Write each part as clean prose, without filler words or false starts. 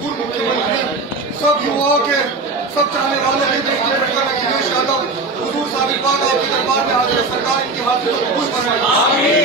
पूर्व मुख्यमंत्री, सब युवाओं के, सब चाहने वालों के अखिलेश यादव हुजूर साबिर पाक आपके दरबार में हाजिर सरकार इनकी हाजिर को कबूल फरमाए।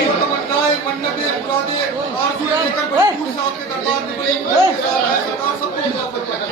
जो तमन्नाएं, मन्नतें, मुरादें, आरज़ुएं लेकर बड़ी दूर से आपके दरबार में बड़ी उम्मीद के साथ आए, सरकार सबको अता फरमाए।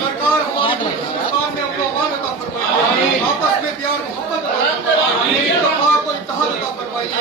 सरकार हमारे हिंदुस्तान में अमन अमान अता फरमाइए, आपस में प्यार मोहब्बत अता फरमाइए, इत्तेफाक और इत्तेहाद अता फरमाइए।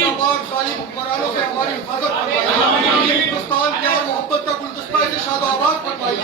नापाक जालिम हुक्मरानों से हमारी हिफाजत फरमाइए। हिंदुस्तान प्यार मोहब्बत का गुलदस्ता से शाद आबाद फरमाइए।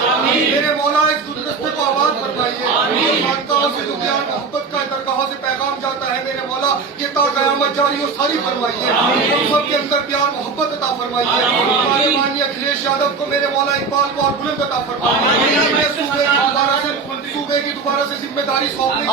मेरे मौला इस गुलदस्ते को आबाद फरमाइए। खानकाहों से जो प्यार मोहब्बत का दरगाहों से पैगाम जाता है मेरे मौला ये ता क़यामत जारी और सारी फरमाइए। हम सब के अंदर प्यार मोहब्बत अता फरमाइए। हमारे माननीय अखिलेश यादव को मेरे मौला इकबाल को और बुलंद अता फरमाइए। सूबे की दोबारा से जिम्मेदारी सौंपने की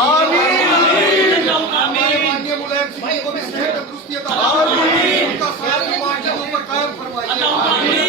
हमारे माननीय मुलायम सिंह को भी सेहत तंदुरुस्ती अता फरमाइए। उनका साथ ईमान के ऊपर कायम फरमाइए।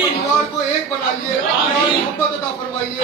परिवार को एक बनाइए, प्यार मोहब्बत अता फरमाइए।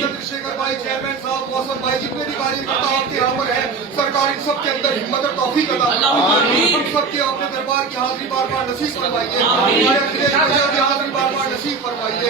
चंद्रशेखर भाई, चेयरमैन साहब, मौसम भाई, जितने भी कार्यकर्ता आपके यहाँ पर है, सरकार इन सब के अंदर हिम्मत और तौफीक अता फरमाइए। हम सबके अपने दरबार की हाजिरी बार बार नसीब फरमाइए। हमारे अखिलेश भैया की हाजिरी बार बार नसीब फरमाइए।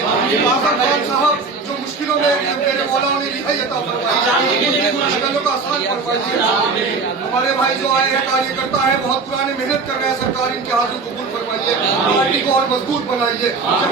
आजम खान साहब जो मुश्किलों में मेरे मौला ने रिहाई अता फरमाइए, मुश्किलों का आसान फरमाइए। हमारे भाई जो आए हैं कार्यकर्ता है, बहुत पुराने मेहनत कर रहे हैं, सरकार इनके हाजिर को कबूल फरमाइए। पार्टी को और मजबूत बनाइए।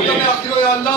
जब आखिर अल्लाह